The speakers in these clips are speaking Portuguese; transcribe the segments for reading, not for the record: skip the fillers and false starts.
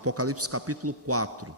Apocalipse capítulo 4.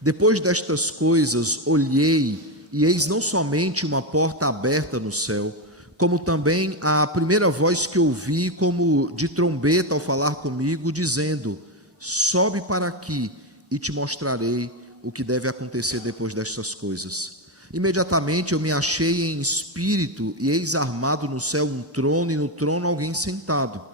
Depois destas coisas olhei, e eis não somente uma porta aberta no céu, como também a primeira voz que ouvi, como de trombeta ao falar comigo, dizendo: sobe para aqui, e te mostrarei o que deve acontecer depois destas coisas. Imediatamente eu me achei em espírito, e eis armado no céu um trono, e no trono alguém sentado.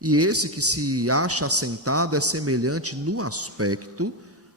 E esse que se acha assentado é semelhante no aspecto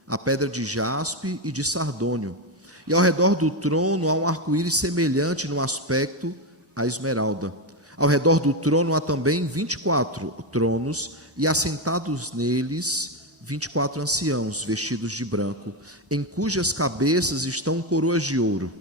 à pedra de jaspe e de sardônio. E ao redor do trono há um arco-íris semelhante no aspecto à esmeralda. Ao redor do trono há também 24 tronos, e assentados neles 24 anciãos vestidos de branco, em cujas cabeças estão coroas de ouro.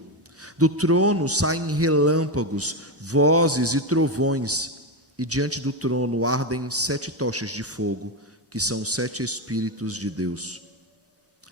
Do trono saem relâmpagos, vozes e trovões, e diante do trono ardem 7 tochas de fogo, que são 7 Espíritos de Deus.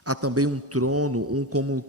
Há também do trono um como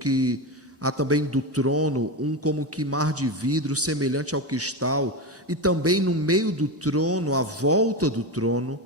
que mar de vidro semelhante ao cristal, e também no meio do trono, à volta do trono,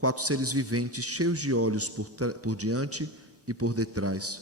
4 seres viventes cheios de olhos por diante e por detrás.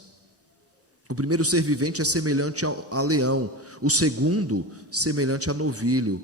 O primeiro ser vivente é semelhante a leão, o segundo semelhante a novilho,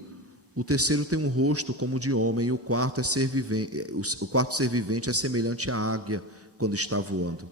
o terceiro tem um rosto como de homem, e o quarto ser vivente é semelhante à águia quando está voando.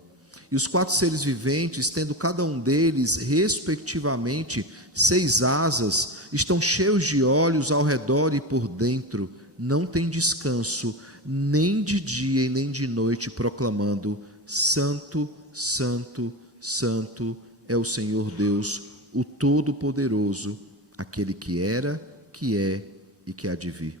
E os 4 seres viventes, tendo cada um deles, respectivamente, 6 asas, estão cheios de olhos ao redor e por dentro, não têm descanso, nem de dia e nem de noite, proclamando: Santo, Santo, Santo é o Senhor Deus, o Todo-Poderoso, aquele que era, que é e que há de vir.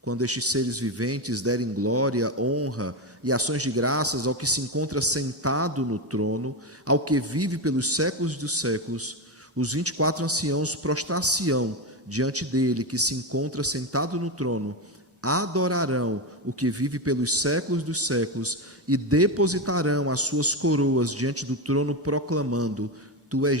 Quando estes seres viventes derem glória, honra e ações de graças ao que se encontra sentado no trono, ao que vive pelos séculos dos séculos, os 24 anciãos prostrar-se-ão diante dele, que se encontra sentado no trono, adorarão o que vive pelos séculos dos séculos e depositarão as suas coroas diante do trono, proclamando: Tu és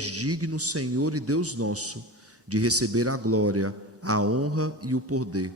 digno, Senhor e Deus nosso, de receber a glória, a honra e o poder,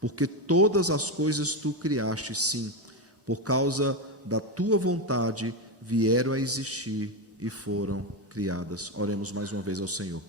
porque todas as coisas tu criaste, sim, por causa da tua vontade vieram a existir e foram criadas. Oremos mais uma vez ao Senhor.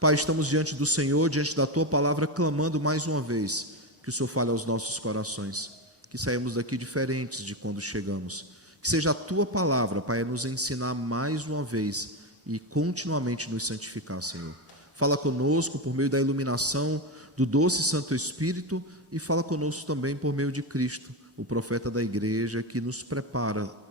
Pai, estamos diante do Senhor, diante da tua palavra, clamando mais uma vez que o Senhor fale aos nossos corações, que saímos daqui diferentes de quando chegamos, que seja a tua palavra, Pai, a nos ensinar mais uma vez e continuamente nos santificar, Senhor. Fala conosco por meio da iluminação do doce Santo Espírito, e fala conosco também por meio de Cristo, o profeta da igreja, que nos prepara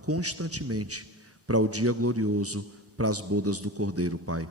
constantemente para o dia glorioso, para as bodas do Cordeiro, Pai.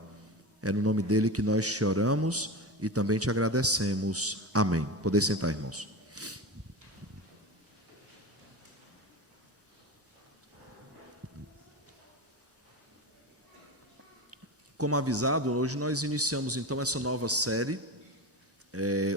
É no nome dele que nós te oramos e também te agradecemos. Amém. Podem sentar, irmãos. Como avisado, hoje nós iniciamos então essa nova série.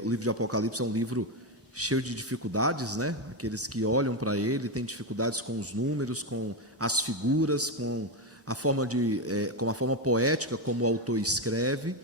O livro de Apocalipse é um livro cheio de dificuldades, né? Aqueles que olham para ele têm dificuldades com os números, com as figuras, com a forma poética como o autor escreve.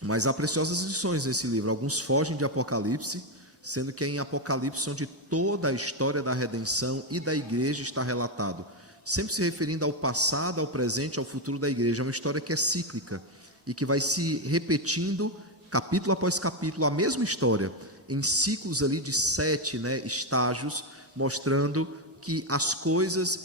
Mas há preciosas lições nesse livro. Alguns fogem de Apocalipse, sendo que é em Apocalipse onde toda a história da redenção e da igreja está relatado, sempre se referindo ao passado, ao presente, ao futuro da igreja. É uma história que é cíclica e que vai se repetindo capítulo após capítulo, a mesma história, em ciclos ali de 7 estágios, mostrando que as coisas,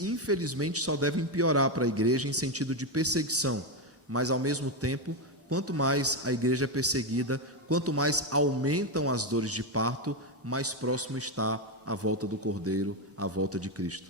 infelizmente, só devem piorar para a igreja em sentido de perseguição, mas ao mesmo tempo, quanto mais a igreja é perseguida, quanto mais aumentam as dores de parto, mais próximo está a volta do Cordeiro, a volta de Cristo.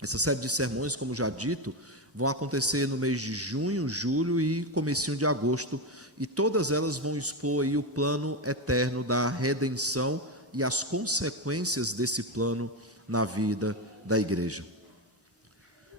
Essa série de sermões, como já dito, vão acontecer no mês de junho, julho e comecinho de agosto, e todas elas vão expor aí o plano eterno da redenção e as consequências desse plano na vida da igreja.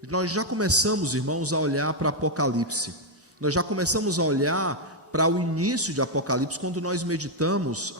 Nós já começamos, irmãos, a olhar para Apocalipse. Nós já começamos a olhar para o início de Apocalipse, quando nós meditamos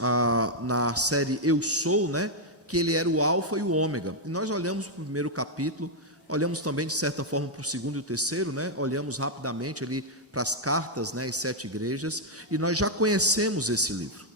na série Eu Sou, que ele era o alfa e o ômega. E nós olhamos para o primeiro capítulo, olhamos também de certa forma para o segundo e o terceiro, olhamos rapidamente ali para as cartas, as 7 igrejas, e nós já conhecemos esse livro.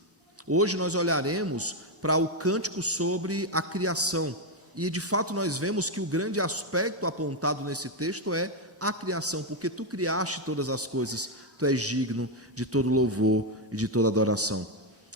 Hoje nós olharemos para o cântico sobre a criação, E de fato nós vemos que o grande aspecto apontado nesse texto é a criação, porque tu criaste todas as coisas, tu és digno de todo louvor e de toda adoração.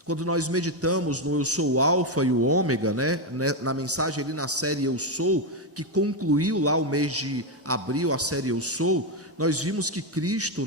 Quando nós meditamos no Eu Sou o Alfa e o Ômega, na mensagem ali na série Eu Sou, que concluiu lá o mês de abril, a série Eu Sou, nós vimos que Cristo,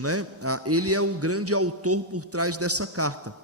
ele é o grande autor por trás dessa carta.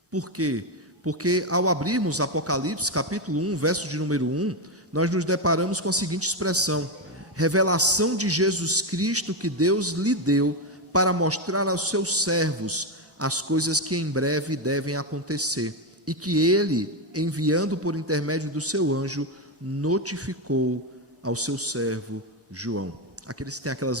Por quê? Porque ao abrirmos Apocalipse, capítulo 1, verso de número 1, nós nos deparamos com a seguinte expressão: revelação de Jesus Cristo que Deus lhe deu para mostrar aos seus servos as coisas que em breve devem acontecer, e que ele, enviando por intermédio do seu anjo, notificou ao seu servo João. Aqueles que têm aquelas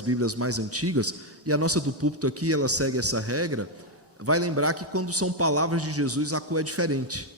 Bíblias mais antigas, e a nossa do púlpito aqui, ela segue essa regra, vai lembrar que quando são palavras de Jesus, a cor é diferente.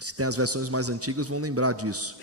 Se tem as versões mais antigas, vão lembrar disso.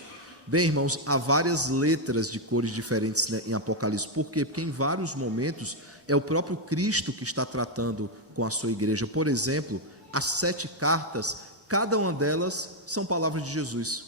Bem, irmãos, há várias letras de cores diferentes em Apocalipse. Por quê? Porque em vários momentos é o próprio Cristo que está tratando com a sua igreja. Por exemplo, as 7 cartas, cada uma delas são palavras de Jesus.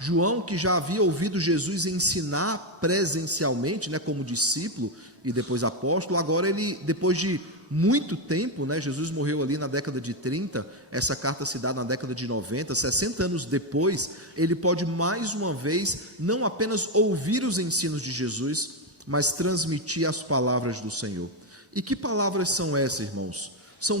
João, que já havia ouvido Jesus ensinar presencialmente, como discípulo e depois apóstolo, agora ele, depois de muito tempo, Jesus morreu ali na década de 30, essa carta se dá na década de 90, 60 anos depois, ele pode mais uma vez não apenas ouvir os ensinos de Jesus, mas transmitir as palavras do Senhor. E que palavras são essas, irmãos? São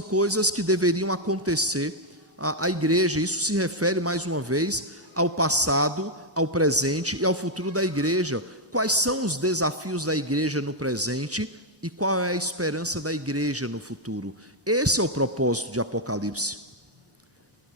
coisas que deveriam acontecer à igreja. Isso se refere mais uma vez ao passado, ao presente e ao futuro da igreja. Quais são os desafios da igreja no presente e qual é a esperança da igreja no futuro? Esse é o propósito de Apocalipse.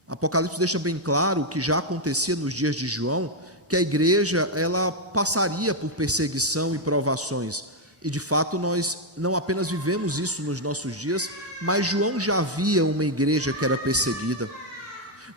Apocalipse deixa bem claro que já acontecia nos dias de João, que a igreja ela passaria por perseguição e provações. E de fato nós não apenas vivemos isso nos nossos dias, mas João já via uma igreja que era perseguida.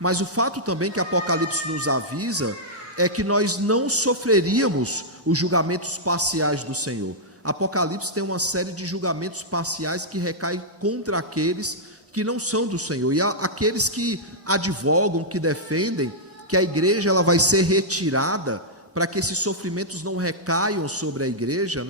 Mas o fato também que Apocalipse nos avisa é que nós não sofreríamos os julgamentos parciais do Senhor. Apocalipse tem uma série de julgamentos parciais que recaem contra aqueles que não são do Senhor. E aqueles que advogam, que defendem que a igreja ela vai ser retirada para que esses sofrimentos não recaiam sobre a igreja,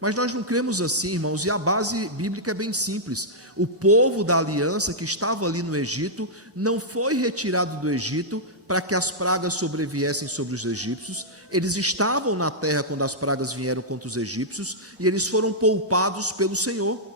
Mas nós não cremos assim, irmãos, e a base bíblica é bem simples. O povo da aliança que estava ali no Egito não foi retirado do Egito para que as pragas sobreviessem sobre os egípcios. Eles estavam na terra quando as pragas vieram contra os egípcios e eles foram poupados pelo Senhor.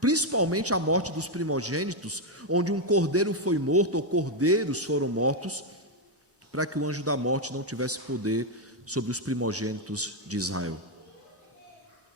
Principalmente a morte dos primogênitos, onde um cordeiro foi morto ou cordeiros foram mortos, para que o anjo da morte não tivesse poder sobre os primogênitos de Israel.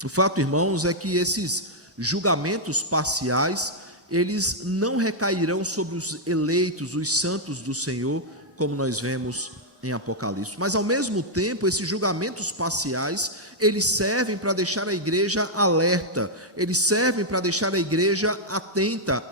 O fato, irmãos, é que esses julgamentos parciais, eles não recairão sobre os eleitos, os santos do Senhor, como nós vemos em Apocalipse. Mas, ao mesmo tempo, esses julgamentos parciais, eles servem para deixar a igreja alerta, eles servem para deixar a igreja atenta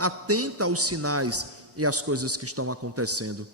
aos sinais e às coisas que estão acontecendo.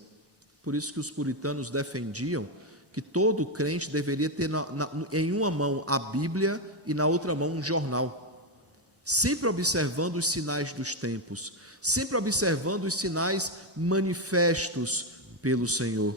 Por isso que os puritanos defendiam que todo crente deveria ter em uma mão a Bíblia e na outra mão um jornal, sempre observando os sinais dos tempos, sempre observando os sinais manifestos pelo Senhor.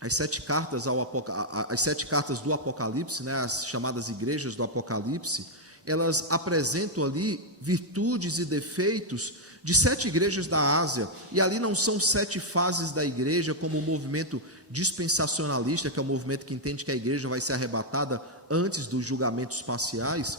As 7 cartas do Apocalipse, as chamadas igrejas do Apocalipse, elas apresentam ali virtudes e defeitos de 7 igrejas da Ásia, e ali não são 7 fases da igreja, como o movimento dispensacionalista, que é o movimento que entende que a igreja vai ser arrebatada antes dos julgamentos parciais,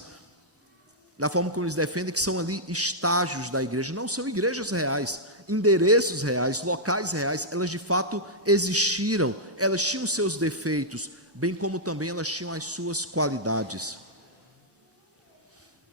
da forma como eles defendem que são ali estágios da igreja. Não são igrejas reais, endereços reais, locais reais. Elas de fato existiram, elas tinham seus defeitos, bem como também elas tinham as suas qualidades.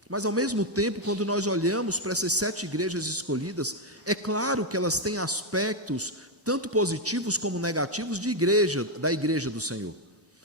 Mas ao mesmo tempo, quando nós olhamos para essas 7 igrejas escolhidas, é claro que elas têm aspectos tanto positivos como negativos da igreja do Senhor.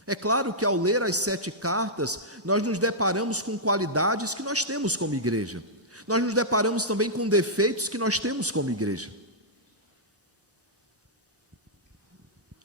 É claro que ao ler as 7 cartas, nós nos deparamos com qualidades que nós temos como igreja. Nós nos deparamos também com defeitos que nós temos como igreja.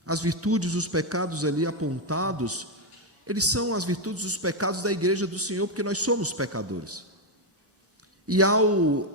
As virtudes, os pecados ali apontados, eles são as virtudes e os pecados da igreja do Senhor, porque nós somos pecadores. E ao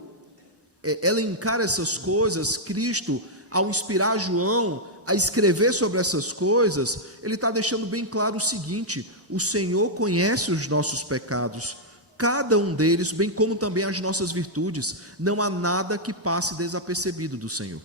elencar essas coisas, Cristo, ao inspirar João a escrever sobre essas coisas, ele está deixando bem claro o seguinte: o Senhor conhece os nossos pecados, cada um deles, bem como também as nossas virtudes. Não há nada que passe desapercebido do Senhor.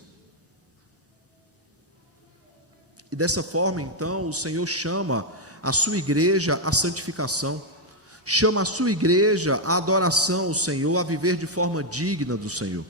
E dessa forma, então, o Senhor chama a sua igreja à santificação, chama a sua igreja à adoração ao Senhor, a viver de forma digna do Senhor.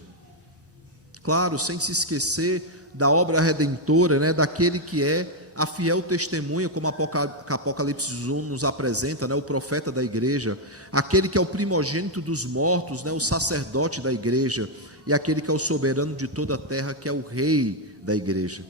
Claro, sem se esquecer da obra redentora, né, daquele que é a fiel testemunha, como Apocalipse 1 nos apresenta, né, o profeta da igreja, aquele que é o primogênito dos mortos, né, o sacerdote da igreja, e aquele que é o soberano de toda a terra, que é o rei da igreja.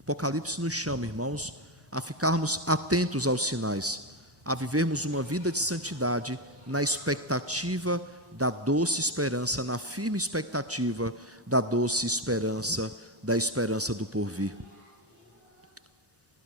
Apocalipse nos chama, irmãos, a ficarmos atentos aos sinais, a vivermos uma vida de santidade na expectativa da doce esperança, na firme expectativa da doce esperança, da esperança do porvir.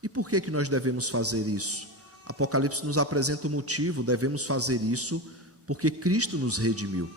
E por que nós devemos fazer isso? Apocalipse nos apresenta o motivo. Devemos fazer isso porque Cristo nos redimiu,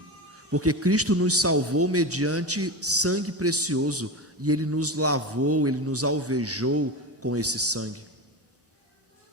porque Cristo nos salvou mediante sangue precioso, e Ele nos lavou, Ele nos alvejou com esse sangue.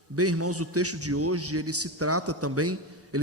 Bem, irmãos, o texto de hoje, ele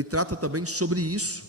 trata também sobre isso.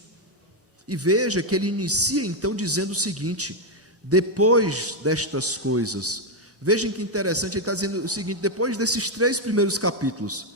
E veja que ele inicia então dizendo o seguinte: depois destas coisas. Vejam que interessante, ele está dizendo o seguinte: depois desses 3 primeiros capítulos,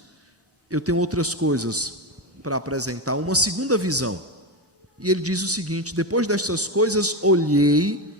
eu tenho outras coisas para apresentar, uma segunda visão. E ele diz o seguinte: depois destas coisas olhei,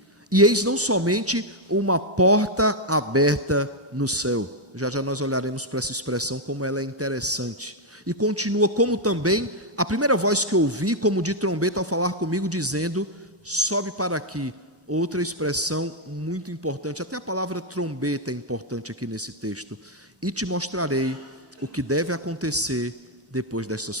e eis não somente uma porta aberta no céu. Já nós olharemos para essa expressão, como ela é interessante. E continua: como também a primeira voz que ouvi, como de trombeta, ao falar comigo, dizendo: sobe para aqui. Outra expressão muito importante, até a palavra trombeta é importante aqui nesse texto. E te mostrarei o que deve acontecer depois dessas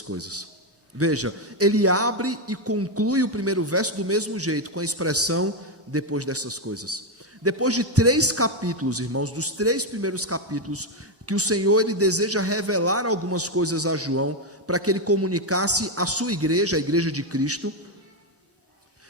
coisas. Veja, ele abre e conclui o primeiro verso do mesmo jeito, com a expressão depois dessas coisas. Depois de 3 capítulos, irmãos, dos 3 primeiros capítulos, que o Senhor ele deseja revelar algumas coisas a João, para que ele comunicasse à sua igreja, a igreja de Cristo,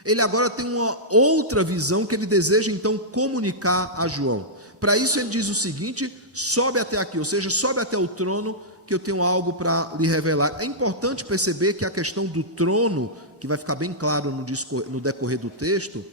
ele agora tem uma outra visão que ele deseja então comunicar a João. Para isso ele diz o seguinte: sobe até aqui, ou seja, sobe até o trono, que eu tenho algo para lhe revelar. É importante perceber que a questão do trono, que vai ficar bem claro no decorrer do texto,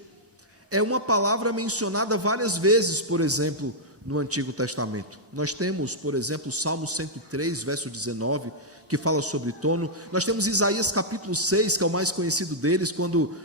é uma palavra mencionada várias vezes, por exemplo, no Antigo Testamento. Nós temos, por exemplo, o Salmo 103, verso 19, que fala sobre trono. Nós temos Isaías capítulo 6, que é o mais conhecido deles, quando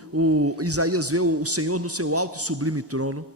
Isaías vê o Senhor no seu alto e sublime trono.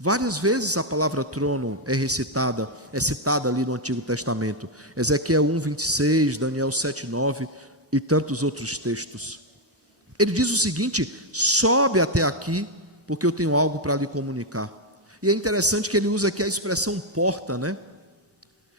Várias vezes a palavra trono é citada ali no Antigo Testamento. Ezequiel 1, 26, Daniel 7, 9 e tantos outros textos. Ele diz o seguinte: sobe até aqui, porque eu tenho algo para lhe comunicar. E é interessante que ele usa aqui a expressão porta, né?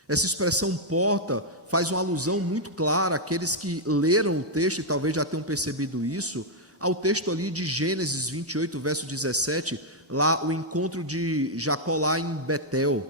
Essa expressão porta faz uma alusão muito clara, àqueles que leram o texto e talvez já tenham percebido isso, ao texto ali de Gênesis 28, verso 17, lá o encontro de Jacó lá em Betel,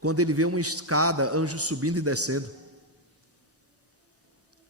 quando ele vê uma escada, anjos subindo e descendo,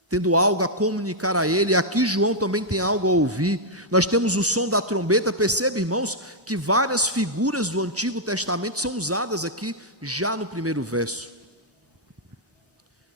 tendo algo a comunicar a ele. Aqui João também tem algo a ouvir. Nós temos o som da trombeta. Percebe, irmãos, que várias figuras do Antigo Testamento são usadas aqui já no primeiro verso.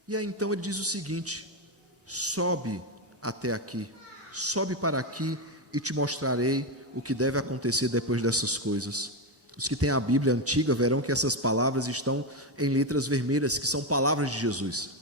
E aí então ele diz o seguinte: sobe até aqui, sobe para aqui e te mostrarei o que deve acontecer depois dessas coisas. Os que têm a Bíblia antiga verão que essas palavras estão em letras vermelhas, que são palavras de Jesus.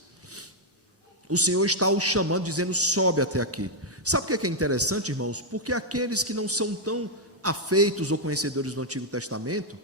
O Senhor está o chamando, dizendo: sobe até aqui. Sabe o que é interessante, irmãos? Porque aqueles que não são tão afeitos ou conhecedores do Antigo Testamento,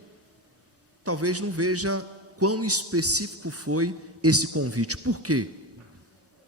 talvez não veja quão específico foi esse convite. Por quê?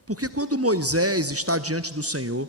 Porque quando Moisés está diante do Senhor,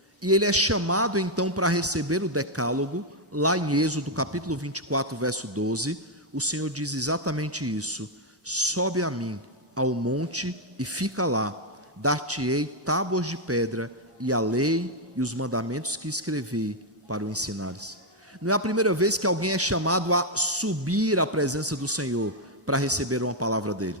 e ele é chamado então para receber o decálogo, lá em Êxodo capítulo 24, verso 12, o Senhor diz exatamente isso: sobe a mim ao monte e fica lá, dar-te-ei tábuas de pedra e a lei e os mandamentos que escrevi para o ensinares. Não é a primeira vez que alguém é chamado a subir à presença do Senhor para receber uma palavra dele.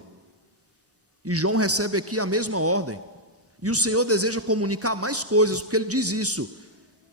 E João recebe aqui a mesma ordem. E o Senhor deseja comunicar mais coisas, porque ele diz isso,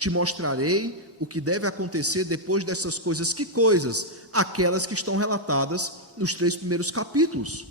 Te mostrarei o que deve acontecer depois dessas coisas. Que coisas? Aquelas que estão relatadas nos 3 primeiros capítulos.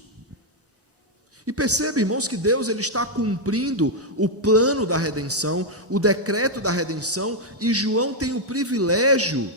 E perceba, irmãos, que Deus ele está cumprindo o plano da redenção, o decreto da redenção, e João tem o privilégio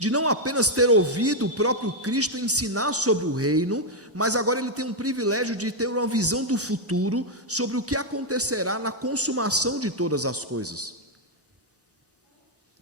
de não apenas ter ouvido o próprio Cristo ensinar sobre o reino, mas agora ele tem um privilégio de ter uma visão do futuro sobre o que acontecerá na consumação de todas as coisas.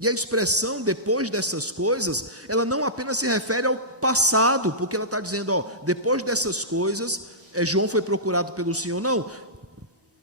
E a expressão depois dessas coisas, ela não apenas se refere ao passado, porque ela está dizendo, depois dessas coisas, João foi procurado pelo Senhor. Não,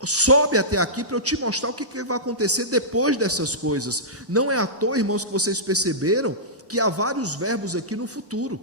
sobe até aqui para eu te mostrar o que vai acontecer depois dessas coisas. Não é à toa, irmãos, que vocês perceberam que há vários verbos aqui no futuro.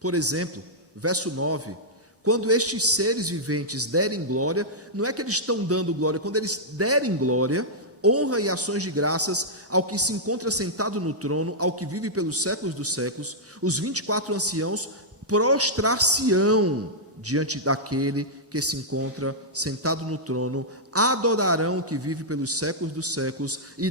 Por exemplo, verso 9, quando estes seres viventes derem glória, não é que eles estão dando glória, quando eles derem glória, honra e ações de graças ao que se encontra sentado no trono, ao que vive pelos séculos dos séculos, os 24 anciãos prostrar-se-ão diante daquele que se encontra sentado no trono, adorarão o que vive pelos séculos dos séculos e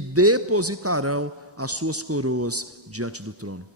depositarão as suas coroas diante do trono.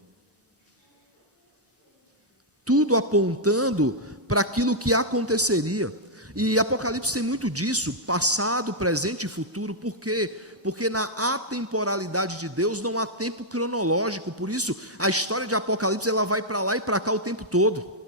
Tudo apontando para aquilo que aconteceria. E Apocalipse tem muito disso, passado, presente e futuro. Por quê? Porque na atemporalidade de Deus não há tempo cronológico. Por isso, a história de Apocalipse ela vai para lá e para cá o tempo todo.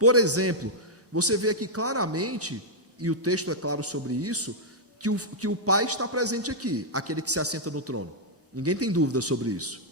Por exemplo, você vê aqui claramente, e o texto é claro sobre isso, que o Pai está presente aqui, aquele que se assenta no trono. Ninguém tem dúvida sobre isso.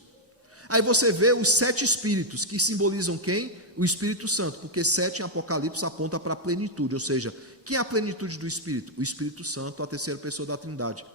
Aí você vê os 7 espíritos, que simbolizam quem? O Espírito Santo, porque 7 em Apocalipse aponta para a plenitude, ou seja, quem é a plenitude do Espírito? O Espírito Santo, a terceira pessoa da Trindade.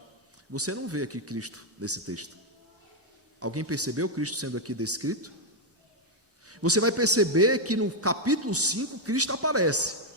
Você não vê aqui Cristo nesse texto. Alguém percebeu Cristo sendo aqui descrito? Você vai perceber que no capítulo 5, Cristo aparece.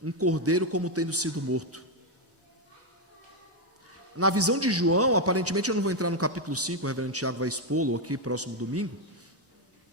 Um cordeiro como tendo sido morto. Na visão de João, aparentemente eu não vou entrar no capítulo 5, o reverendo Tiago vai expô-lo aqui próximo domingo,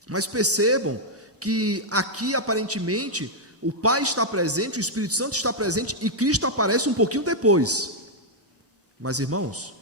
mas percebam que aqui aparentemente o Pai está presente, o Espírito Santo está presente e Cristo aparece um pouquinho depois. Mas irmãos,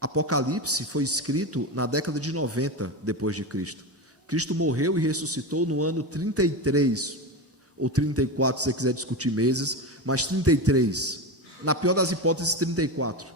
Apocalipse foi escrito na década de 90 depois de Cristo. Cristo morreu e ressuscitou no ano 33, ou 34 se você quiser discutir meses, mas 33, na pior das hipóteses 34.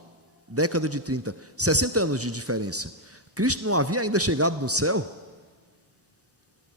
Década de 30, 60 anos de diferença. Cristo não havia ainda chegado no céu?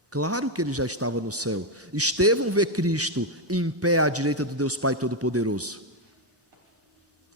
Claro que ele já estava no céu. Estevão vê Cristo em pé à direita do Deus Pai Todo-Poderoso.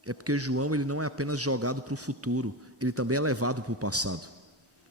É porque João ele não é apenas jogado para o futuro, ele também é levado para o passado.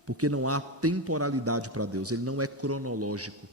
Porque não há temporalidade para Deus, ele não é cronológico.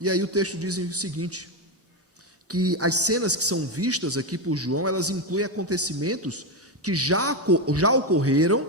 E aí o texto diz o seguinte, que as cenas que são vistas aqui por João, elas incluem acontecimentos que já ocorreram,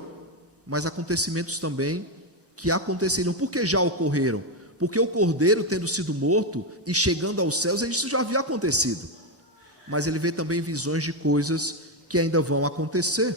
mas acontecimentos também que aconteceriam. Por que já ocorreram? Porque o cordeiro tendo sido morto e chegando aos céus, isso já havia acontecido. Mas ele vê também visões de coisas que ainda vão acontecer.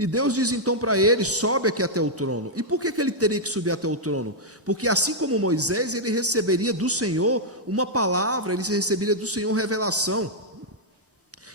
E Deus diz então para ele, sobe aqui até o trono. E por que ele teria que subir até o trono? Porque assim como Moisés, ele receberia do Senhor uma palavra, ele receberia do Senhor revelação.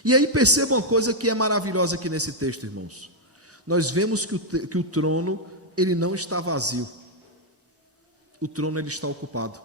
E aí perceba uma coisa que é maravilhosa aqui nesse texto, irmãos. Nós vemos que o trono, ele não está vazio. O trono, ele está ocupado.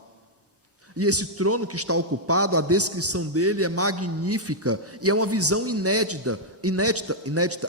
E esse trono que está ocupado, a descrição dele é magnífica e é uma visão inédita.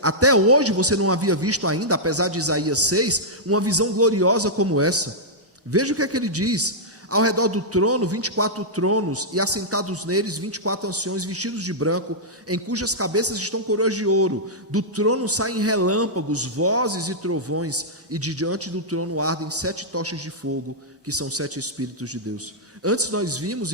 Até hoje você não havia visto ainda, apesar de Isaías 6, uma visão gloriosa como essa. Veja o que é que ele diz. Ao redor do trono, 24 tronos, e assentados neles 24 anciões vestidos de branco, em cujas cabeças estão coroas de ouro. Do trono saem relâmpagos, vozes e trovões, e de diante do trono ardem 7 tochas de fogo, que são 7 Espíritos de Deus. Antes nós vimos,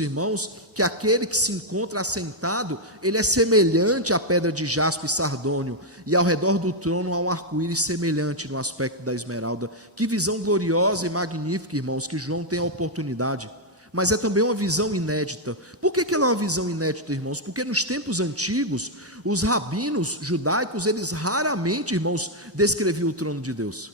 irmãos, que aquele que se encontra assentado, ele é semelhante à pedra de jaspe e sardônio, e ao redor do trono há um arco-íris semelhante no aspecto da esmeralda. Que visão gloriosa e magnífica, irmãos, que João tem a oportunidade. Mas é também uma visão inédita. Por que ela é uma visão inédita, irmãos? Porque nos tempos antigos, os rabinos judaicos, eles raramente, irmãos, descreviam o trono de Deus.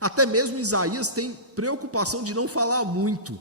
Até mesmo Isaías tem preocupação de não falar muito.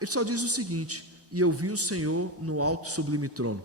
Ele só diz o seguinte: e eu vi o Senhor no alto e sublime trono.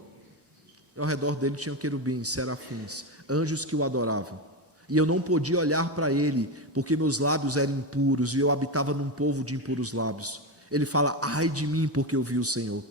E ao redor dele tinham querubins, serafins, anjos que o adoravam. E eu não podia olhar para ele, porque meus lábios eram impuros e eu habitava num povo de impuros lábios. Ele fala: ai de mim, porque eu vi o Senhor.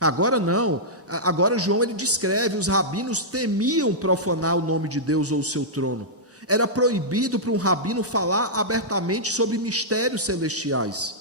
Agora não, agora João ele descreve: os rabinos temiam profanar o nome de Deus ou o seu trono. Era proibido para um rabino falar abertamente sobre mistérios celestiais.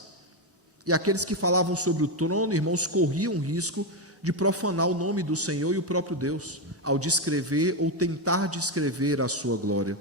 E aqueles que falavam sobre o trono, irmãos, corriam o risco de profanar o nome do Senhor e o próprio Deus, ao descrever ou tentar descrever a sua glória.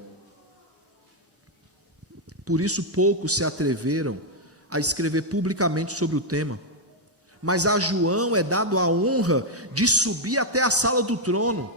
Por isso poucos se atreveram a escrever publicamente sobre o tema. Mas a João é dado a honra de subir até a sala do trono.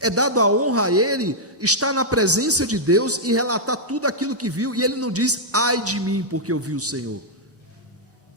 É dado a honra a ele estar na presença de Deus e relatar tudo aquilo que viu. E ele não diz: ai de mim, porque eu vi o Senhor.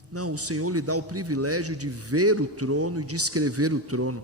Não, o Senhor lhe dá o privilégio de ver o trono e de escrever o trono.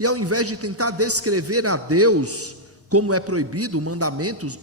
E ao invés de tentar descrever a Deus, como é proibido,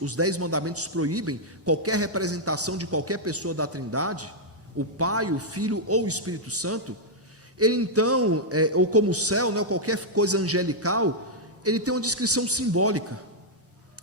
os 10 mandamentos proíbem qualquer representação de qualquer pessoa da Trindade, o Pai, o Filho ou o Espírito Santo, ele então, ou como o céu, ou qualquer coisa angelical, ele tem uma descrição simbólica.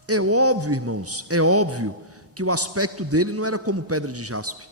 É óbvio, irmãos, é óbvio que o aspecto dele não era como pedra de jaspe,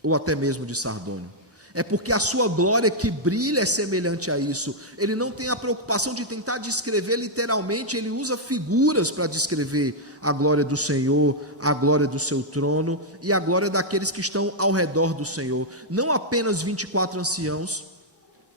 ou até mesmo de sardônio. É porque a sua glória que brilha é semelhante a isso. Ele não tem a preocupação de tentar descrever literalmente, ele usa figuras para descrever a glória do Senhor, a glória do seu trono e a glória daqueles que estão ao redor do Senhor. Não apenas 24 anciãos,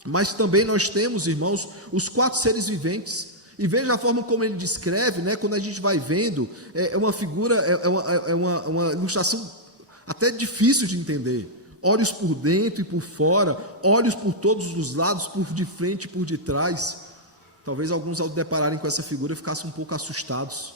mas também nós temos, irmãos, os 4 seres viventes. E veja a forma como ele descreve, quando a gente vai vendo, é uma figura, é uma ilustração até difícil de entender. Olhos por dentro e por fora, olhos por todos os lados, por de frente e por de trás. Talvez alguns, ao depararem com essa figura, ficassem um pouco assustados.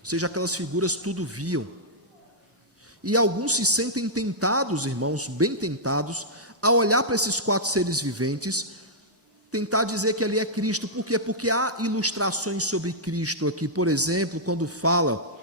Ou seja, aquelas figuras tudo viam. E alguns se sentem tentados, irmãos, bem tentados, a olhar para esses 4 seres viventes, tentar dizer que ali é Cristo. Por quê? Porque há ilustrações sobre Cristo aqui. Por exemplo, quando fala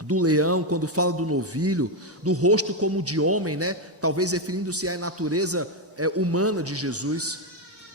do leão, quando fala do novilho, do rosto como de homem, talvez referindo-se à natureza humana de Jesus.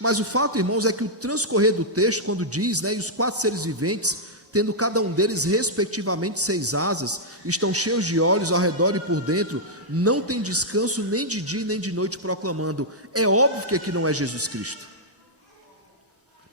Mas o fato, irmãos, é que o transcorrer do texto, quando diz, e os 4 seres viventes, tendo cada um deles respectivamente 6 asas, estão cheios de olhos ao redor e por dentro, não tem descanso nem de dia nem de noite, proclamando. É óbvio que aqui não é Jesus Cristo,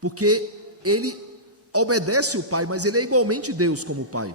porque ele obedece o Pai, mas ele é igualmente Deus como Pai.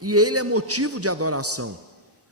E ele é motivo de adoração.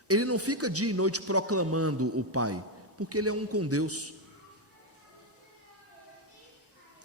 Ele não fica dia e noite proclamando o Pai, porque ele é um com Deus.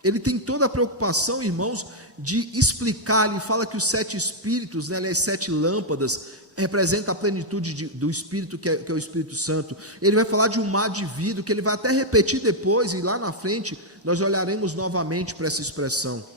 Ele tem toda a preocupação, irmãos, de explicar. Ele fala que os 7 espíritos, as 7 lâmpadas, representa a plenitude do Espírito, que é o Espírito Santo. Ele vai falar de um mar de vidro, que ele vai até repetir depois, e lá na frente nós olharemos novamente para essa expressão.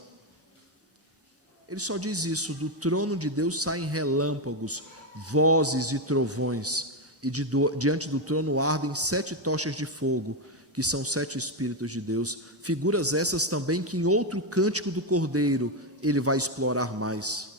Ele só diz isso: do trono de Deus saem relâmpagos, vozes e trovões, e diante do trono ardem 7 tochas de fogo, que são 7 Espíritos de Deus. Figuras essas também que em outro cântico do Cordeiro ele vai explorar mais.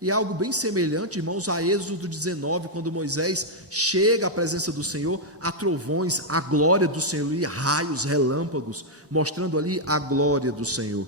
E é algo bem semelhante, irmãos, a Êxodo 19, quando Moisés chega à presença do Senhor, há trovões, a glória do Senhor, e raios, relâmpagos, mostrando ali a glória do Senhor.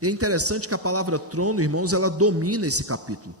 E é interessante que a palavra trono, irmãos, ela domina esse capítulo.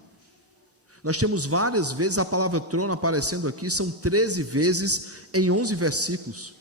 Nós temos várias vezes a palavra trono aparecendo aqui, são 13 vezes em 11 versículos.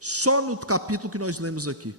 Só no capítulo que nós lemos aqui.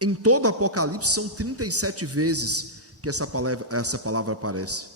Em todo o Apocalipse são 37 vezes que essa palavra aparece.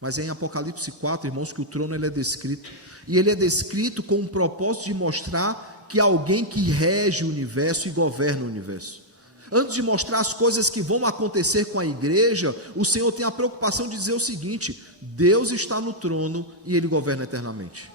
Mas é em Apocalipse 4, irmãos, que o trono ele é descrito. E ele é descrito com o propósito de mostrar que alguém que rege o universo e governa o universo. Antes de mostrar as coisas que vão acontecer com a igreja, o Senhor tem a preocupação de dizer o seguinte: Deus está no trono e Ele governa eternamente.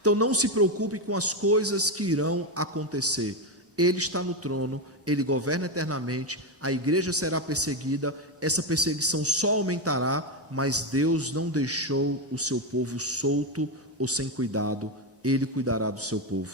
Então não se preocupe com as coisas que irão acontecer. Ele está no trono, Ele governa eternamente, a igreja será perseguida, essa perseguição só aumentará, mas Deus não deixou o seu povo solto ou sem cuidado, Ele cuidará do seu povo.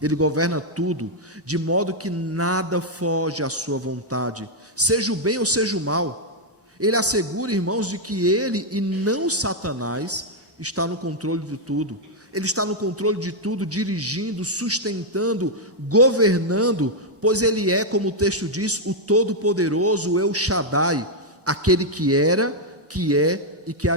Ele governa tudo, de modo que nada foge à sua vontade, seja o bem ou seja o mal. Ele assegura, irmãos, de que ele e não Satanás está no controle de tudo. Ele está no controle de tudo, dirigindo, sustentando, governando, pois Ele é, como o texto diz, o Todo-Poderoso, o El Shaddai, aquele que era, que é e que há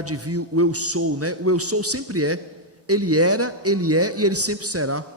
de vir, o Eu Sou, né? O Eu Sou sempre é, Ele era, Ele é e Ele sempre será.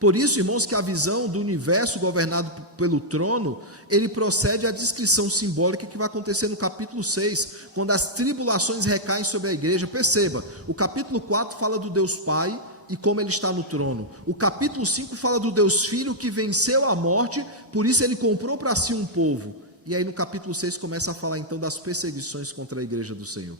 Por isso, irmãos, que a visão do universo governado pelo trono, ele procede à descrição simbólica que vai acontecer no capítulo 6, quando as tribulações recaem sobre a igreja. Perceba, o capítulo 4 fala do Deus Pai e como ele está no trono. O capítulo 5 fala do Deus Filho que venceu a morte, por isso ele comprou para si um povo. E aí no capítulo 6 começa a falar então das perseguições contra a igreja do Senhor.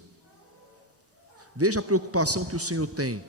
Veja a preocupação que o Senhor tem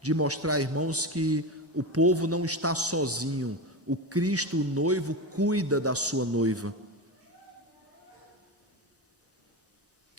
de mostrar, irmãos, que o povo não está sozinho. O Cristo, o noivo, cuida da sua noiva.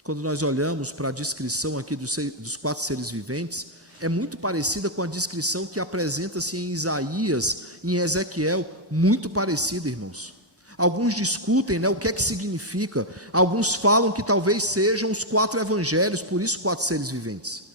Quando nós olhamos para a descrição aqui dos 4 seres viventes, é muito parecida com a descrição que apresenta-se em Isaías e em Ezequiel, muito parecida, irmãos. Alguns discutem, né, o que é que significa. Alguns falam que talvez sejam os 4 evangelhos, por isso 4 seres viventes.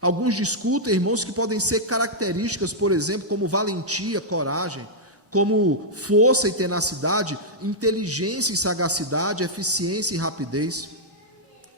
Alguns discutem, irmãos, que podem ser características, por exemplo, como valentia, coragem, como força e tenacidade, inteligência e sagacidade, eficiência e rapidez.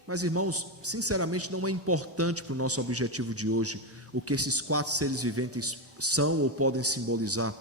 Mas, irmãos, sinceramente não é importante para o nosso objetivo de hoje o que esses 4 seres viventes são ou podem simbolizar.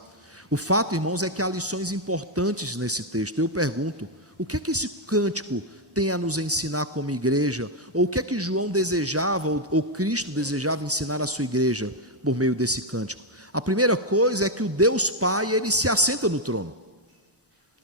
O fato, irmãos, é que há lições importantes nesse texto. Eu pergunto, o que é que esse cântico tem a nos ensinar como igreja? Ou o que é que João desejava, ou Cristo desejava ensinar à sua igreja por meio desse cântico? A primeira coisa é que o Deus Pai, ele se assenta no trono.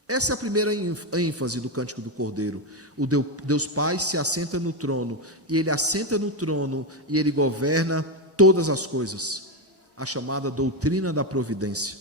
Essa é a primeira ênfase do Cântico do Cordeiro. O Deus Pai se assenta no trono, e ele assenta no trono, e ele governa todas as coisas. A chamada doutrina da providência.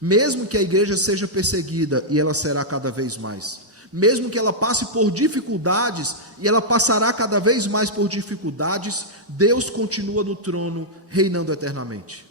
Mesmo que a igreja seja perseguida, e ela será cada vez mais, mesmo que ela passe por dificuldades, e ela passará cada vez mais por dificuldades, Deus continua no trono, reinando eternamente.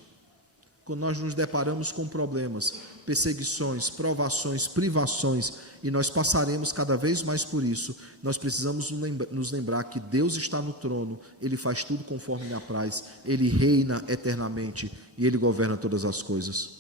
Quando nós nos deparamos com problemas, perseguições, provações, privações, e nós passaremos cada vez mais por isso, nós precisamos nos lembrar que Deus está no trono, Ele faz tudo conforme lhe apraz, Ele reina eternamente, e Ele governa todas as coisas.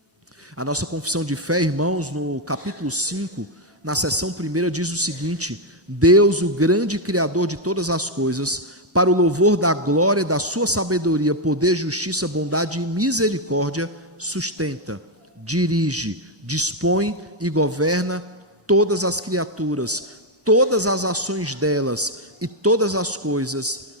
A nossa confissão de fé, irmãos, no capítulo 5, na seção 1, diz o seguinte: Deus, o grande Criador de todas as coisas, para o louvor da glória, da sua sabedoria, poder, justiça, bondade e misericórdia, sustenta, dirige, dispõe e governa todas as criaturas, todas as ações delas e todas as coisas,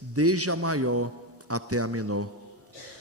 desde a maior até a menor.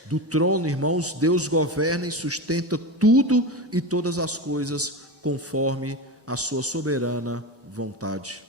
Do trono, irmãos, Deus governa e sustenta tudo e todas as coisas conforme a sua soberana vontade.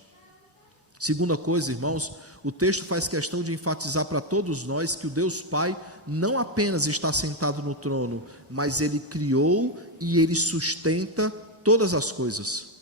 Segunda coisa, irmãos, o texto faz questão de enfatizar para todos nós que o Deus Pai não apenas está sentado no trono, mas Ele criou e Ele sustenta todas as coisas.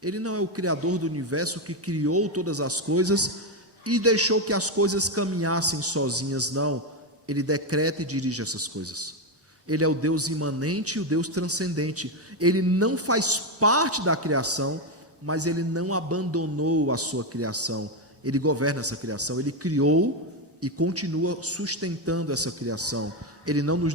Ele não é o Criador do universo que criou todas as coisas e deixou que as coisas caminhassem sozinhas, não. Ele decreta e dirige essas coisas. Ele é o Deus imanente e o Deus transcendente. Ele não faz parte da criação, mas Ele não abandonou a sua criação. Ele governa essa criação. Ele criou e continua sustentando essa criação. Ele não nos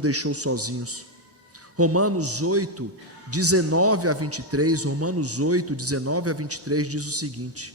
deixou sozinhos. Romanos 8, 19 a 23, Romanos 8, 19 a 23 diz o seguinte: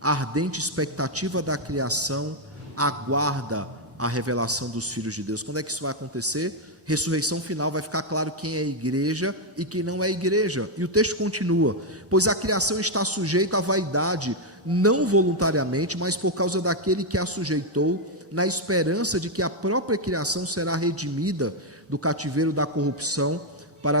a ardente expectativa da criação aguarda a revelação dos filhos de Deus. Quando é que isso vai acontecer? Ressurreição final, vai ficar claro quem é igreja e quem não é igreja. E o texto continua: pois a criação está sujeita à vaidade, não voluntariamente, mas por causa daquele que a sujeitou, na esperança de que a própria criação será redimida do cativeiro da corrupção para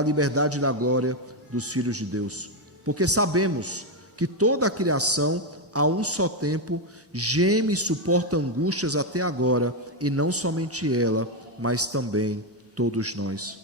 a liberdade da glória dos filhos de Deus. Porque sabemos que toda a criação, a um só tempo, geme e suporta angústias até agora, e não somente ela, mas também todos nós.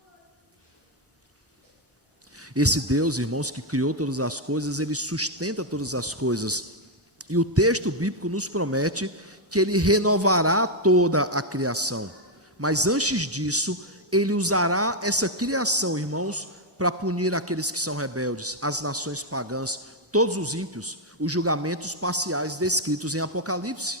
Esse Deus, irmãos, que criou todas as coisas, Ele sustenta todas as coisas. E o texto bíblico nos promete que Ele renovará toda a criação. Mas antes disso, Ele usará essa criação, irmãos, para punir aqueles que são rebeldes, as nações pagãs, todos os ímpios, os julgamentos parciais descritos em Apocalipse.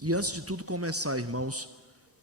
E antes de tudo começar, irmãos,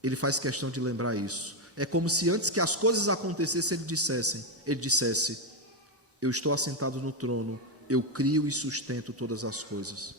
ele faz questão de lembrar isso. É como se antes que as coisas acontecessem, ele dissesse: eu estou assentado no trono, eu crio e sustento todas as coisas.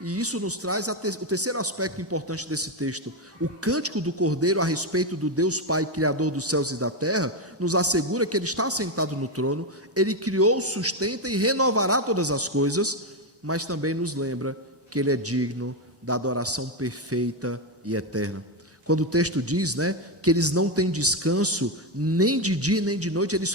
E isso nos traz o terceiro aspecto importante desse texto. O cântico do Cordeiro a respeito do Deus Pai, Criador dos céus e da terra, nos assegura que ele está assentado no trono, ele criou, sustenta e renovará todas as coisas, mas também nos lembra que ele é digno da adoração perfeita e eterna. Quando o texto diz, que eles não têm descanso, nem de dia nem de noite, eles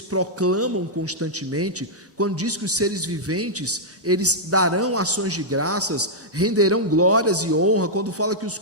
proclamam constantemente. Quando diz que os seres viventes, eles darão ações de graças, renderão glórias e honra. Quando fala que os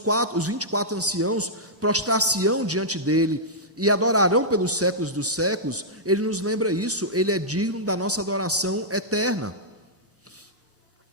24 anciãos prostrar-se-ão diante dele e adorarão pelos séculos dos séculos, ele nos lembra isso, ele é digno da nossa adoração eterna.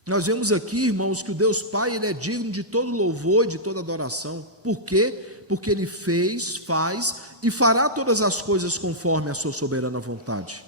Nós vemos aqui, irmãos, que o Deus Pai, ele é digno de todo louvor e de toda adoração. Por quê? Porque ele fez, faz e fará todas as coisas conforme a sua soberana vontade.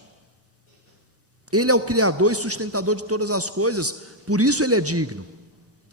Ele é o Criador e sustentador de todas as coisas, por isso ele é digno.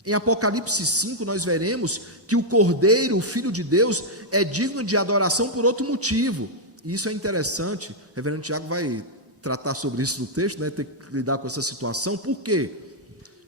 Em Apocalipse 5 nós veremos que o Cordeiro, o Filho de Deus, é digno de adoração por outro motivo. E isso é interessante, o reverendo Tiago vai tratar sobre isso no texto, ter que lidar com essa situação. Por quê?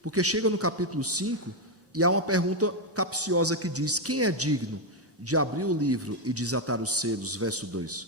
Porque chega no capítulo 5 e há uma pergunta capciosa que diz: quem é digno de abrir o livro e desatar os selos? Verso 2.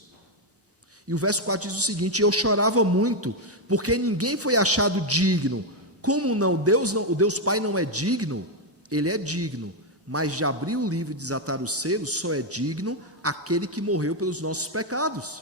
E o verso 4 diz o seguinte: eu chorava muito, porque ninguém foi achado digno. Como não? O Deus Pai não é digno? Ele é digno, mas de abrir o livro e desatar os selos só é digno aquele que morreu pelos nossos pecados.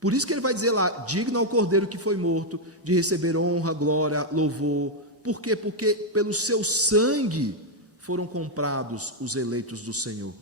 Por isso que ele vai dizer lá: digno ao Cordeiro que foi morto, de receber honra, glória, louvor. Por quê? Porque pelo seu sangue foram comprados os eleitos do Senhor.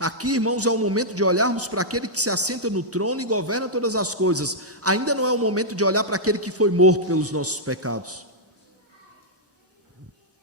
Aqui, irmãos, é o momento de olharmos para aquele que se assenta no trono e governa todas as coisas. Ainda não é o momento de olhar para aquele que foi morto pelos nossos pecados.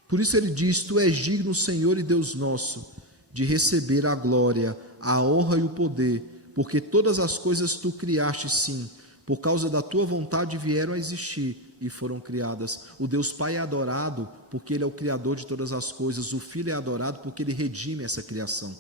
Por isso ele diz: tu és digno, Senhor e Deus nosso, de receber a glória, a honra e o poder, porque todas as coisas tu criaste, sim, por causa da tua vontade vieram a existir e foram criadas. O Deus Pai é adorado porque ele é o Criador de todas as coisas. O Filho é adorado porque ele redime essa criação.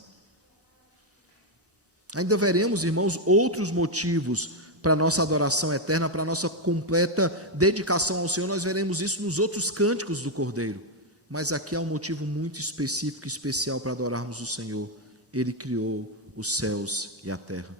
Ainda veremos, irmãos, outros motivos para a nossa adoração eterna, para a nossa completa dedicação ao Senhor. Nós veremos isso nos outros cânticos do Cordeiro. Mas aqui há um motivo muito específico e especial para adorarmos o Senhor. Ele criou os céus e a terra.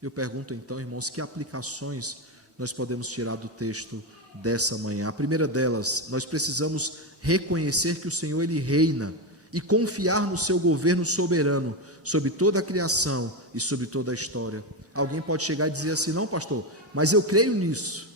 Eu pergunto então, irmãos, que aplicações nós podemos tirar do texto dessa manhã? A primeira delas, nós precisamos reconhecer que o Senhor, ele reina, e confiar no seu governo soberano sobre toda a criação e sobre toda a história. Alguém pode chegar e dizer assim: não, pastor, mas eu creio nisso.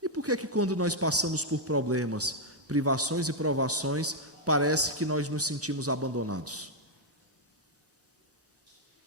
E por que quando nós passamos por problemas, privações e provações, parece que nós nos sentimos abandonados?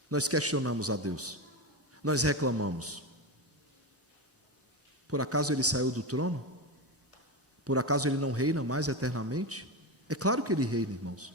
Nós questionamos a Deus, nós reclamamos. Por acaso ele saiu do trono? Por acaso ele não reina mais eternamente? É claro que ele reina, irmãos.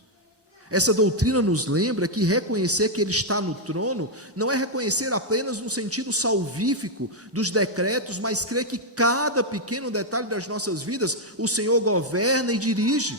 Essa doutrina nos lembra que reconhecer que ele está no trono não é reconhecer apenas no sentido salvífico dos decretos, mas crer que cada pequeno detalhe das nossas vidas o Senhor governa e dirige.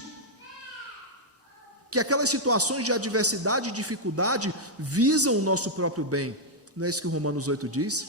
Que aquelas situações de adversidade e dificuldade visam o nosso próprio bem. Não é isso que o Romanos 8 diz?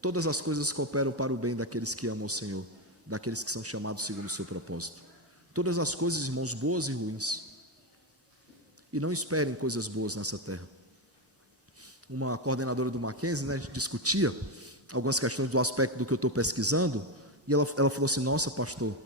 Todas as coisas cooperam para o bem daqueles que amam o Senhor, daqueles que são chamados segundo o seu propósito. Todas as coisas, irmãos, boas e ruins. E não esperem coisas boas nessa terra. Uma coordenadora do Mackenzie, discutia algumas questões do aspecto do que eu estou pesquisando, e ela falou assim: nossa, pastor,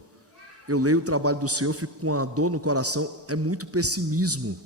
eu leio o trabalho do Senhor, fico com uma dor no coração, é muito pessimismo.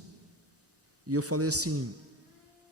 E eu falei assim: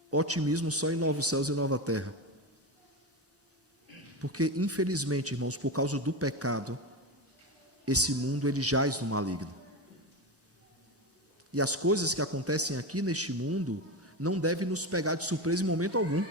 otimismo só em novos céus e nova terra. Porque, infelizmente, irmãos, por causa do pecado, esse mundo ele jaz no maligno. E as coisas que acontecem aqui neste mundo não devem nos pegar de surpresa em momento algum.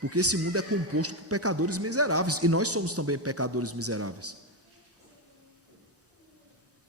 Porque esse mundo é composto por pecadores miseráveis. E nós somos também pecadores miseráveis.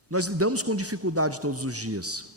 Nós lidamos com dificuldade todos os dias.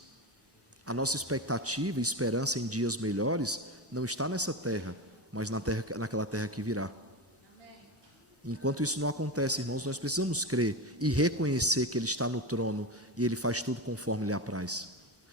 A nossa expectativa e esperança em dias melhores não está nessa terra, mas naquela terra que virá. Enquanto isso não acontece, irmãos, nós precisamos crer e reconhecer que Ele está no trono e Ele faz tudo conforme lhe apraz.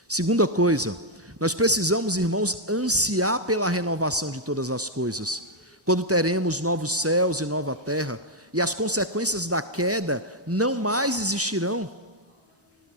Segunda coisa, nós precisamos, irmãos, ansiar pela renovação de todas as coisas. Quando teremos novos céus e nova terra, e as consequências da queda não mais existirão.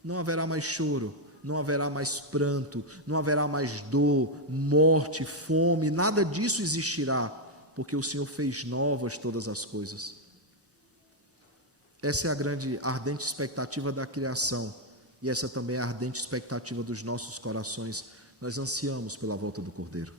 Não haverá mais choro, não haverá mais pranto, não haverá mais dor, morte, fome, nada disso existirá, porque o Senhor fez novas todas as coisas. Essa é a grande, ardente expectativa da criação, e essa também é a ardente expectativa dos nossos corações. Nós ansiamos pela volta do Cordeiro.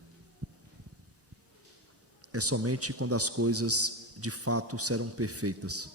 É somente quando as coisas de fato serão perfeitas,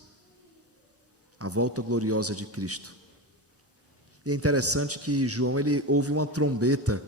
a volta gloriosa de Cristo. E é interessante que João, ele ouve uma trombeta,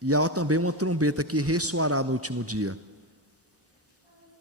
e há também uma trombeta que ressoará no último dia.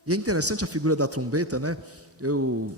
E é interessante a figura da trombeta, né? Eu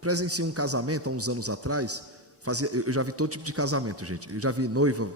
presenciei um casamento há uns anos atrás, eu já vi todo tipo de casamento, gente. Eu já vi noiva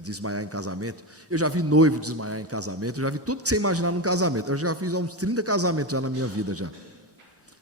desmaiar em casamento, eu já vi noivo desmaiar em casamento, eu já vi tudo que você imaginar num casamento. Eu já fiz uns 30 casamentos já na minha vida já.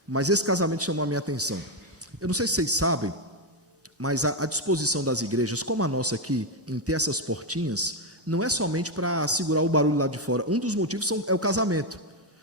Mas esse casamento chamou a minha atenção. Eu não sei se vocês sabem, mas a disposição das igrejas, como a nossa aqui, em ter essas portinhas, não é somente para segurar o barulho lá de fora. Um dos motivos é o casamento.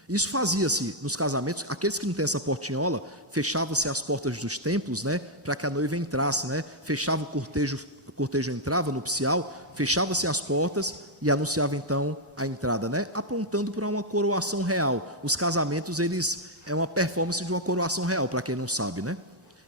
Isso fazia-se nos casamentos, aqueles que não têm essa portinhola, fechava-se as portas dos templos, né, para que a noiva entrasse, né, fechava o cortejo entrava nupcial, fechava-se as portas e anunciava então a entrada, né, apontando para uma coroação real. Os casamentos, eles é uma performance de uma coroação real, para quem não sabe, né?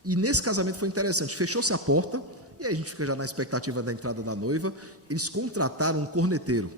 E nesse casamento foi interessante, fechou-se a porta, e aí a gente fica já na expectativa da entrada da noiva. Eles contrataram um corneteiro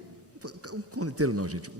não, gente,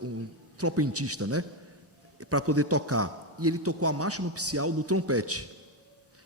um trompetista, né, para poder tocar, e ele tocou a marcha nupcial no trompete.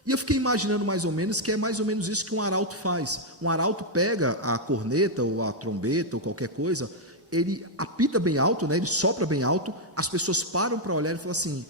E eu fiquei imaginando mais ou menos que é mais ou menos isso que um arauto faz. Um arauto pega a corneta ou a trombeta ou qualquer coisa, ele apita bem alto, né, ele sopra bem alto, as pessoas param para olhar e falam assim: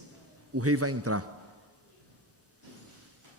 o rei vai entrar.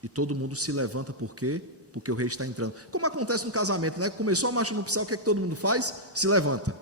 E todo mundo se levanta, por quê? Porque o rei está entrando. Como acontece no casamento, né? Começou a marcha nupcial, o que é que todo mundo faz? Se levanta.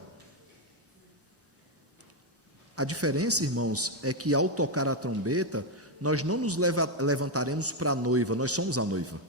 A diferença, irmãos, é que ao tocar a trombeta, nós não nos levantaremos para a noiva, nós somos a noiva.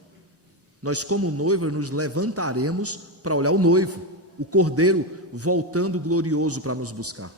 Nós, como noiva, nos levantaremos para olhar o noivo, o Cordeiro voltando glorioso para nos buscar.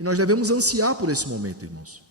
E nós devemos ansiar por esse momento, irmãos,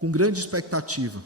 com grande expectativa.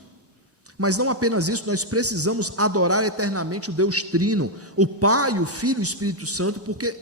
Mas não apenas isso, nós precisamos adorar eternamente o Deus Trino, o Pai, o Filho e o Espírito Santo, porque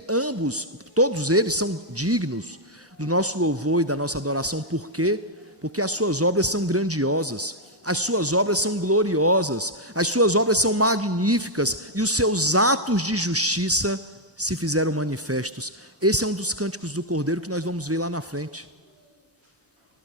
todos eles são dignos do nosso louvor e da nossa adoração. Por quê? Porque as suas obras são grandiosas, as suas obras são gloriosas, as suas obras são magníficas, e os seus atos de justiça se fizeram manifestos. Esse é um dos cânticos do Cordeiro que nós vamos ver lá na frente,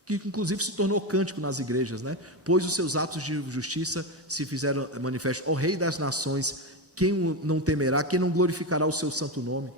que inclusive se tornou cântico nas igrejas, né? Pois os seus atos de justiça se fizeram manifestos. Ó Rei das nações, quem não temerá, quem não glorificará o seu santo nome?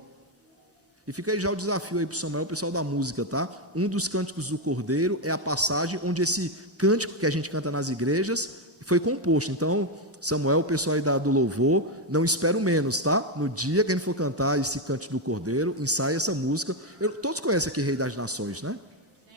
E fica aí já o desafio aí para o Samuel, o pessoal da música, tá? Um dos cânticos do Cordeiro é a passagem onde esse cântico que a gente canta nas igrejas foi composto. Então, Samuel, o pessoal aí do louvor, não espero menos, tá? No dia que a gente for cantar esse cântico do Cordeiro, ensaie essa música. Todos conhecem aqui Rei das Nações, né?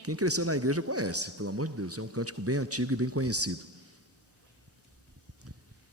Quem cresceu na igreja conhece, pelo amor de Deus. É um cântico bem antigo e bem conhecido.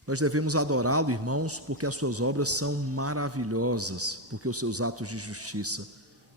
Nós devemos adorá-lo, irmãos, porque as suas obras são maravilhosas, porque os seus atos de justiça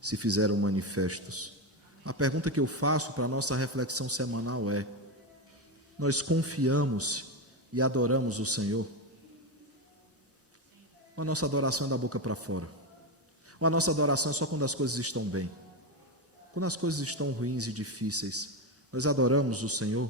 se fizeram manifestos. A pergunta que eu faço para a nossa reflexão semanal é: nós confiamos e adoramos o Senhor? Ou a nossa adoração é da boca para fora? Ou a nossa adoração é só quando as coisas estão bem? Quando as coisas estão ruins e difíceis, nós adoramos o Senhor?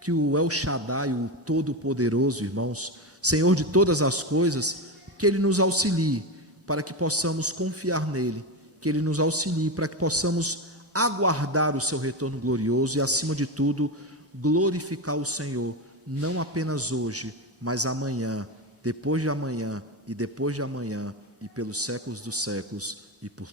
Que o El Shaddai, o Todo-Poderoso, irmãos, Senhor de todas as coisas, que Ele nos auxilie para que possamos confiar nele, que Ele nos auxilie para que possamos aguardar o seu retorno glorioso e, acima de tudo, glorificar o Senhor, não apenas hoje, mas amanhã, depois de amanhã e depois de amanhã e pelos séculos dos séculos e por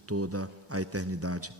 toda a eternidade.